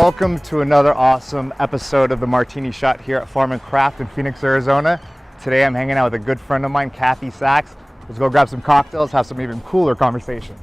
Welcome to another awesome episode of the Martini Shot here at Farm and Craft in Phoenix, Arizona. Today I'm hanging out with a good friend of mine, Kathy Sacks. Let's go grab some cocktails, have some even cooler conversations.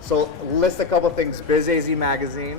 So list a couple things: Biz AZ Magazine,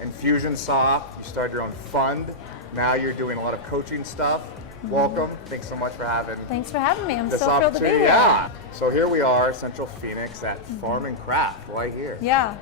Infusion Soft, you started your own fund, now you're doing a lot of coaching stuff. Welcome, thanks so much for having Thanks for having me, I'm this so thrilled to be here. Yeah, so here we are, Central Phoenix at Farm and Craft, right here. Yeah,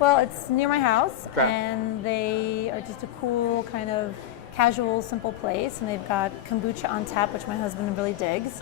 well, it's near my house, Okay. and they are just a cool kind of casual, simple place, and they've got kombucha on tap, which my husband really digs.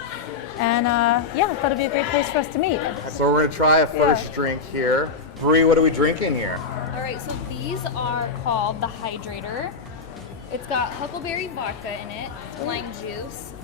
And yeah, I thought it'd be a great place for us to meet. So we're gonna try a first drink here. Bree, what are we drinking here? All right, so these are called the Hydrator. It's got huckleberry vodka in it, lime juice,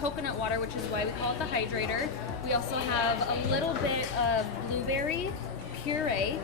coconut water, which is why we call it the Hydrator. We also have a little bit of blueberry puree,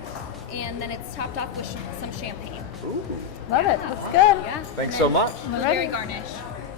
and then it's topped off with some champagne. Ooh, Love it, looks good. Yeah. thanks and so then much. Blueberry Ready? garnish.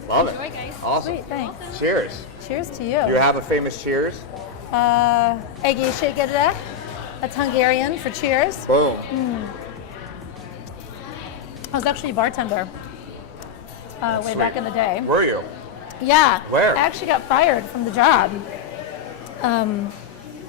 Love Enjoy, it. guys. Awesome. Sweet, thanks. Welcome. Cheers. Cheers to Do you you. have a famous cheers? Egi Shegedre, that's Hungarian for cheers. Boom. I was actually a bartender way Sweet. back in the day. Were you? Yeah. Where? I actually got fired from the job.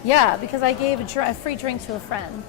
Yeah, because I gave a free drink to a friend,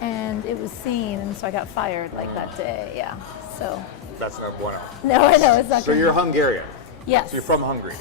and it was seen, and so I got fired like that day. Yeah. So. That's no bueno. No, I know it's not. So good. you're Hungarian? Yes. So you're from Hungary?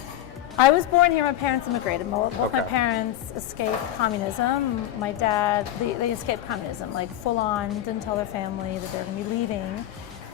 I was born here. My parents immigrated. Both my Okay. parents escaped communism. My dad, they escaped communism, like full on. Didn't tell their family that they were going to be leaving,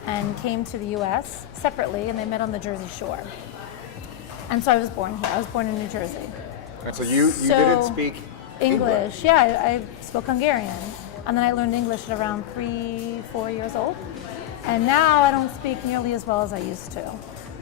and came to the U.S. separately, and they met on the Jersey Shore. And so I was born here. I was born in New Jersey. And so you So, didn't speak English. Yeah, I spoke Hungarian, and then I learned English at around 3-4 years old. And now I don't speak nearly as well as I used to.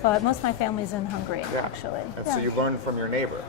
But most of my family's in Hungary, Yeah. actually. And Yeah. so you learned from your neighbor.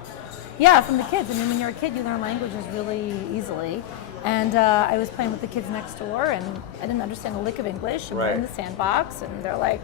Yeah, from the kids. I mean, when you're a kid, you learn languages really easily. And I was playing with the kids next door, and I didn't understand a lick of English. And we're in Right. the sandbox, and they're like,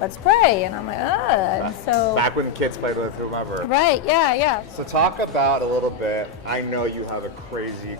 let's pray. And I'm like, And so, Back when kids played with whomever. right, yeah. So talk about a little bit, I know you have a crazy,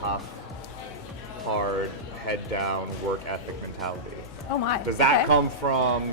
tough, hard, head down, work ethic mentality. Oh my. Does that Okay. come from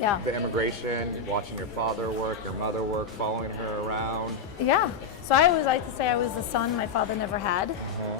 Yeah. the immigration, watching your father work, your mother work, following her around? Yeah. So I always like to say I was the son my father never had,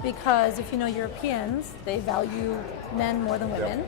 because if you know Europeans, they value men more than women.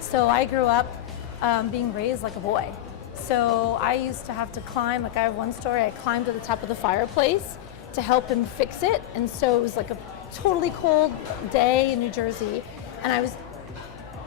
So I grew up being raised like a boy. So I used to have to climb, like I have one story, I climbed to the top of the fireplace to help him fix it. And so it was like a totally cold day in New Jersey, and I was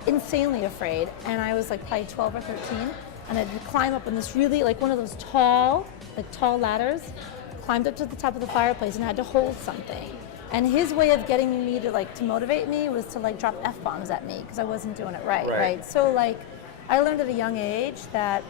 insanely afraid, and I was like probably 12 or 13, and I'd climb up on this really, like one of those tall ladders, climbed up to the top of the fireplace and had to hold something. And his way of getting me to motivate me was to like drop F-bombs at me because I wasn't doing it right? So like I learned at a young age that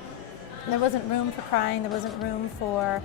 there wasn't room for crying, there wasn't room for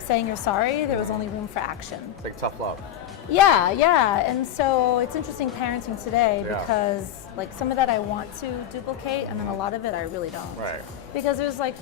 saying you're sorry, there was only room for action. It's like tough love. Yeah, and so it's interesting parenting today Yeah. because like some of that I want to duplicate, and then a lot of it I really don't. Right. Because there's like,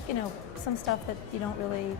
some stuff that you don't really,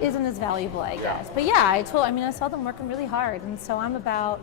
isn't as valuable, I guess. But yeah, I saw them working really hard, and so I'm about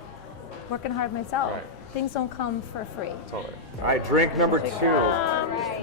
working hard myself. Right. Things don't come for free. Totally. All right, drink number 2.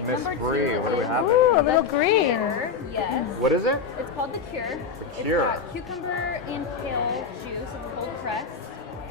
Miss Number Bree, 2 what do we is have? Ooh, a little green. Cure. Yes. What is it? It's called the Cure. Cure. It's got cucumber and kale juice. It's cold pressed.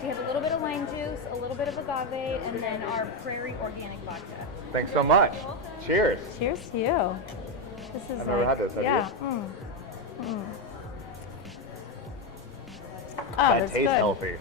We have a little bit of lime juice, a little bit of agave, and then our prairie organic vodka. Thanks so much. Cheers. Cheers to you. This is I've never had this, have you? yeah. Oh, That that's tastes good. healthy.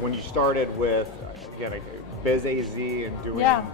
When you started with, again, like, Biz AZ and doing Yeah.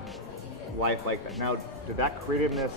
life like that, now, did that creativeness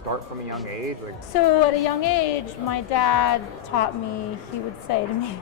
start from a young age? Like, So at a young age, my dad taught me, he would say to me,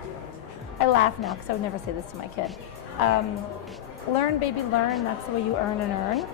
I laugh now because I would never say this to my kid, learn, baby, learn, that's the way you earn and earn.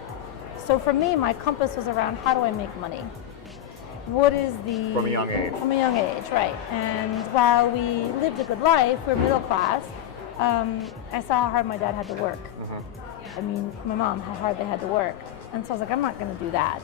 So for me, my compass was around how do I make money? What is the... From a young age. From a young age, right. And while we lived a good life, we're middle class, I saw how hard my dad had to work. I mean, my mom, how hard they had to work. And so I was like, I'm not going to do that.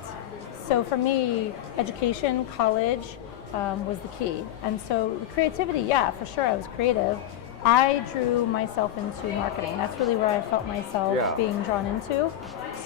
So for me, education, college was the key. And so the creativity, yeah, for sure, I was creative. I drew myself into marketing. That's really where I felt myself Yeah. being drawn into.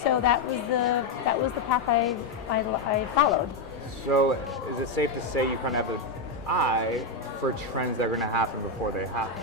So that was the path I followed. So is it safe to say you kind of have an eye for trends that are going to happen before they happen?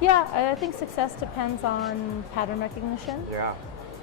Yeah, I think success depends on pattern recognition. Yeah.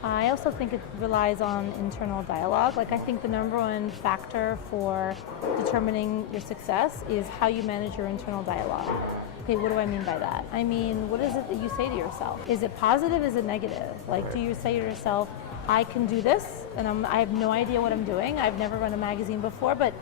I also think it relies on internal dialogue. Like I think the number one factor for determining your success is how you manage your internal dialogue. Okay, what do I mean by that? I mean, what is it that you say to yourself? Is it positive? Is it negative? Like, do you say to yourself, I can do this, and I have no idea what I'm doing. I've never run a magazine before, but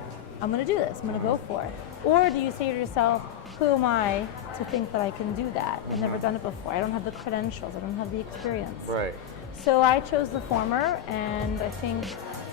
I'm going to do this. I'm going to go for it. Or do you say to yourself, who am I to think that I can do that? I've never done it before. I don't have the credentials. I don't have the experience. Right. So I chose the former, and I think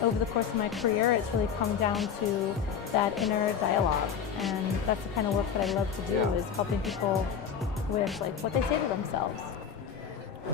over the course of my career, it's really come down to that inner dialogue. And that's the kind of work that I love to do, is helping people with like what they say to themselves.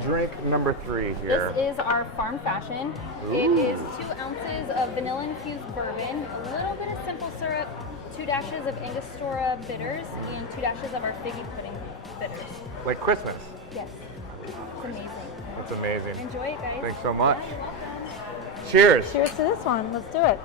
Drink number 3 here. This is our farm fashion. It is 2 ounces of vanilla-infused bourbon, a little bit of simple syrup, 2 dashes of Angostura bitters, and 2 dashes of our figgy pudding bitters. Like Christmas. Yes, it's amazing. That's amazing. Enjoy it, guys. Thanks so much. Yeah, you're welcome. Cheers. Cheers to this one. Let's do it.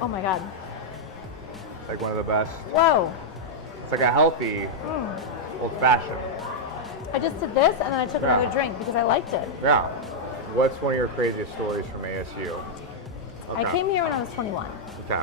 Oh my God. Like one of the best. Whoa. It's like a healthy old fashioned. I just did this, and then I took another drink because I liked it. Yeah. What's one of your craziest stories from ASU? I came here when I was 21. Okay.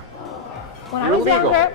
When You're I was legal. younger,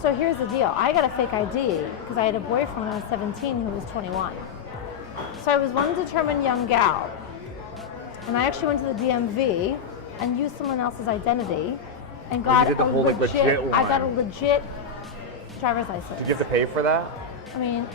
so here's the deal. I got a fake ID because I had a boyfriend when I was 17 who was 21. So I was one determined young gal. And I actually went to the DMV and used someone else's identity and got did the a whole, like, legit I got a one. legit driver's license. Did you have to pay for that? I mean,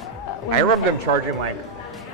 I remember them charging like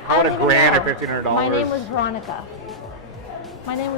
about $1,000 or $1,500. My name was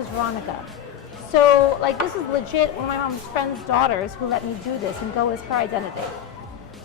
Veronica. So, like, this is legit one of my mom's friend's daughters who let me do this and go as her identity.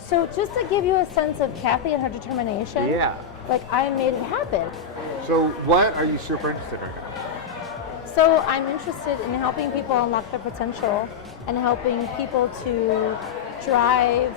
So, just to give you a sense of Kathy and her determination, Yeah. like, I made it happen. So what are you super interested in now? So, I'm interested in helping people unlock their potential and helping people to drive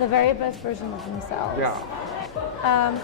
the very best version of themselves. Yeah.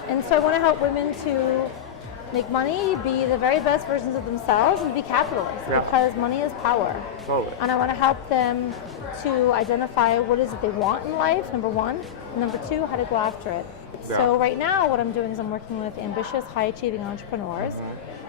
And so I want to help women to make money, be the very best versions of themselves, and be capitalists because money is power. Totally. And I want to help them to identify what is it they want in life, number one, and number two, how to go after it. Yeah. So right now what I'm doing is I'm working with ambitious, high-achieving entrepreneurs,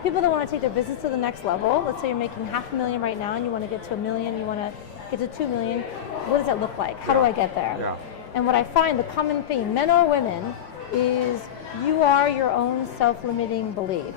people that want to take their business to the next level. Let's say you're making $500,000 right now and you want to get to $1 million, you want to get to $2 million. What does that look like? How do I get there? Yeah. And what I find, the common theme, men or women, is you are your own self-limiting belief,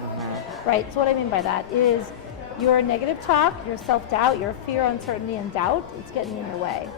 right? So what I mean by that is your negative talk, your self-doubt, your fear, uncertainty, and doubt, it's getting in your way.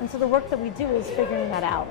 And so the work that we do is figuring that out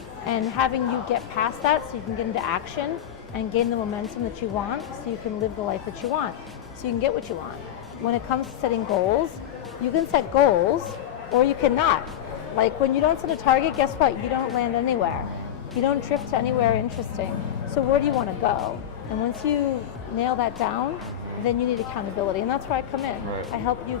and having you get past that so you can get into action and gain the momentum that you want so you can live the life that you want, so you can get what you want. When it comes to setting goals, you can set goals or you cannot. Like when you don't set a target, guess what? You don't land anywhere. You don't drift to anywhere interesting. So where do you want to go? And once you nail that down, then you need accountability. And that's where I come in. Right. I help you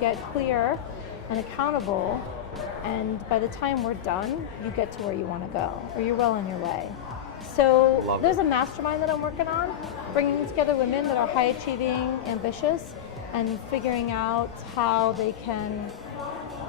get clear and accountable. And by the time we're done, you get to where you want to go, or you're well on your way. So Love there's it. a mastermind that I'm working on, bringing together women that are high achieving, ambitious, and figuring out how they can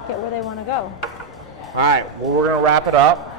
get where they want to go. All right, well, we're going to wrap it up.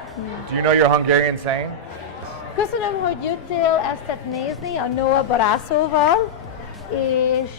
Do you know your Hungarian saying? Köszönöm, hogy jöttél ezt nézni a Noah Baraszóval, és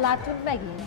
látunk megint.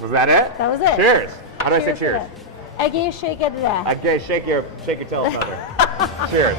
Was that it? That was it. Cheers. How do I say to cheers? that. Egészségedre. Okay, shake your tail feather. Cheers.